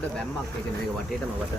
උඩ බැම්මක් ඒ කියන්නේ මේක වටේටම වට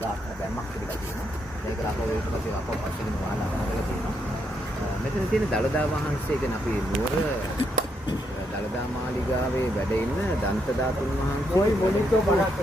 දාන්න බැම්මක් තිබිලා තියෙනවා. මේක අපෝ ඒක පස්සේ අපෝ පස්සේ වහලා කරලා තියෙනවා. මෙතන තියෙන දළදා වහන්සේ කියන අපි නුවර දළදා මාලිගාවේ වැඩ ඉන්න දන්ත ධාතුන් වහන්සේ කොයි මොනිටෝ බලක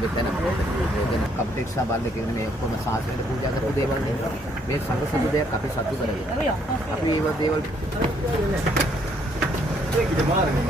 මෙතන අප්ඩේට් සාබල්ලේ කියන මේ ඔක්කොම සාසනයට පූජා කරපු දේවල් නේ මේ සංඝ සතු දෙයක් අපි සතු කරගෙන අපි මේ දේවල් ඒක මාර්ගය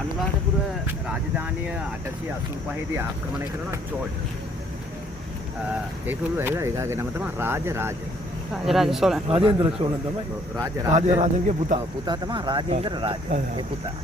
අනුරාධපුර රාජධානිය 885 දී ආක්‍රමණය කරන චෝල්. ඒකළු ඇවිල්ලා ඒගාගේ නම තමයි රාජරාජ සෝලන්. රාජේන්ද්‍ර සෝලන් තමයි. රාජරාජගේ පුතා. පුතා තමයි රාජේන්ද්‍ර රාජ. ඒ පුතා.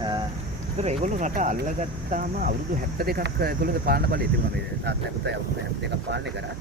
ඒතර ඒගොල්ලෝ රට අල්ලගත්තාම අවුරුදු 72ක් ඒගොල්ලෝගේ පාලන බලය තිබුණා මේ තාත්තා පුතා අවුරුදු 72ක් පාලනය කරා.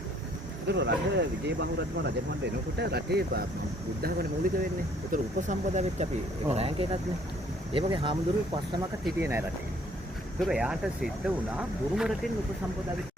ඒතර රට විජේ බහුරත්න රජමහල් වෙනකොට රටේ බුද්ධ ධර්මනේ මූලික වෙන්නේ. ඒතර උපසම්පදා වෙච්ච අපි රෑන්ක් එකක් නේ. ඒ වගේ හාමුදුරුවෝ පස්සමක හිටියේ නැහැ රටේ. ඒක එයාට සිද්ධ වුණා බුරුම රටින් උපසම්පදා වෙච්ච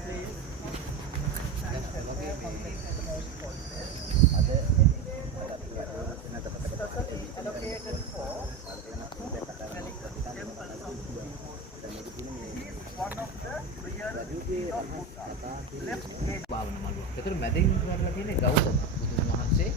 ඒතර මැදින් කරලා තියෙන ගෞතම බුදුන් වහන්සේ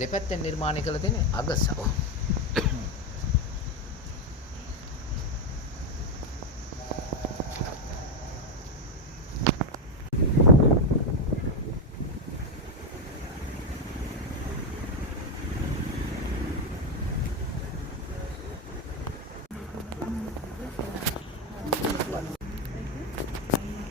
දෙපැත්තෙන් නිර්මාණය කළ තියෙන අගසව.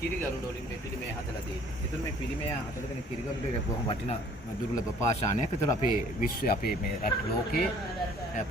කිරිගරුඩ වලින් මේ පිළිමය හදලා තියෙන්නේ. ඒතර මේ පිළිමය හදලා තියෙන කිරිගරුඩ එක බොහොම වටිනා දුර්ලභ පාෂාණයක්. ඒතර අපේ විශ්වයේ අපේ මේ රට ලෝකයේ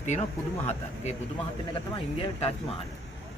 තියෙන පුදුම හතක්. ඒ පුදුම හතෙන් එක තමයි ඉන්දියාවේ ටච් මහල්.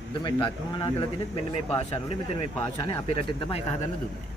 ඉතින් මේ ටච් මහල් හදලා තියෙන්නේ මෙන්න මේ පාෂාණ වලින්. මෙතන මේ පාෂාණේ අපේ රටෙන් තමයි ඒක හදන්න දුන්නේ.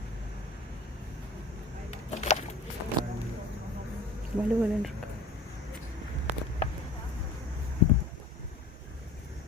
බලු වලින්